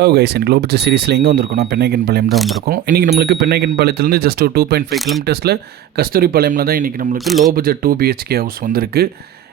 Hello guys, எனக்கு low budget சீரிஸில் எங்கே வந்திருக்கோம்? நான் பெண்ணைக்கன்பாளையம் தான் வந்திருக்கோம். இன்றைக்கி நம்மளுக்கு பெண்ணைக்கன்பாளையத்துலேருந்து ஜஸ்ட் ஒரு 2.5 கிலோமீட்டர்ஸில் கஸ்தூரிபாளையமில் தான் இன்றைக்கி நம்மளுக்கு லோ பட்ஜெட் 2 BHK ஹவுஸ் வந்திருக்கு.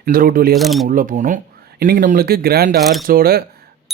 இந்த ரோட் வழியாக தான் நம்ம உள்ளே போகணும். இன்றைக்கி நம்மளுக்கு கிராண்ட் ஆர்ச்சோட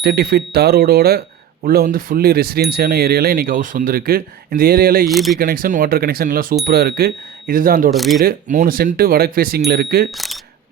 30 ஃபீட் தார் ரோடோட உள்ளே வந்து ஃபுல்லி ரெசிடென்சியான ஏரியாவில் இன்றைக்கி ஹவுஸ் வந்திருக்கு. இந்த ஏரியாவில் EB கனெக்ஷன், வாட்டர் கனெக்ஷன் எல்லாம் சூப்பராக இருக்குது. இதுதான் அதோட வீடு. 3 சென்ட்டு வடக்கு ஃபேஸிங்கில் இருக்குது.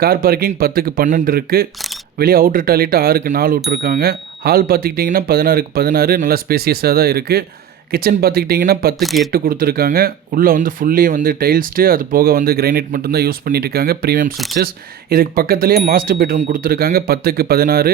கார் பார்க்கிங் 10க்கு 12 இருக்குது. வெளியே அவுட்ரு டாய்லெட் 6க்கு 4 விட்ருக்காங்க. ஹால் பார்த்துக்கிட்டிங்கன்னா 16க்கு 16 நல்லா ஸ்பேசியஸாக தான் இருக்குது. கிச்சன் பார்த்துக்கிட்டிங்கன்னா 10க்கு 8 கொடுத்துருக்காங்க. உள்ளே வந்து ஃபுல்லி வந்து டைல்ஸ்ட்டு, அது போக வந்து கிரைனைட் மட்டும்தான் யூஸ் பண்ணியிருக்காங்க. ப்ரீமியம் சுவிட்சஸ். இதுக்கு பக்கத்துலேயே மாஸ்டர் பெட்ரூம் கொடுத்துருக்காங்க 10க்கு 16.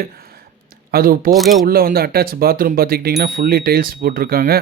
அது போக உள்ளே வந்து அட்டாச் பாத்ரூம் பார்த்துக்கிட்டிங்கன்னா ஃபுல்லி டைல்ஸ் போட்டிருக்காங்க.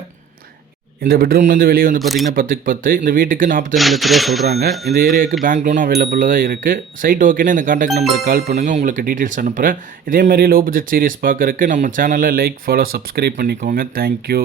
இந்த பெட்ரூம்லேருந்து வெளியே வந்து பார்த்திங்கன்னா 10க்கு 10. இந்த வீட்டுக்கு 45 லட்ச ரூபா சொல்கிறாங்க. இந்த ஏரியாவுக்கு பேங்க் லோனும் அவைலபிளாக தான் இருக்குது. சைட் ஓகேன்னா இந்த கான்டாக்ட் நம்பருக்கு கால் பண்ணுங்கள், உங்களுக்கு டீட்டெயில்ஸ் அனுப்புகிறேன். இதேமாதிரி லோ பட்ஜெட் சீரிஸ் பார்க்குறக்கு நம்ம சேனலை லைக், ஃபாலோ, சப்ஸ்கிரைப் பண்ணிக்கோங்க. தேங்க்யூ.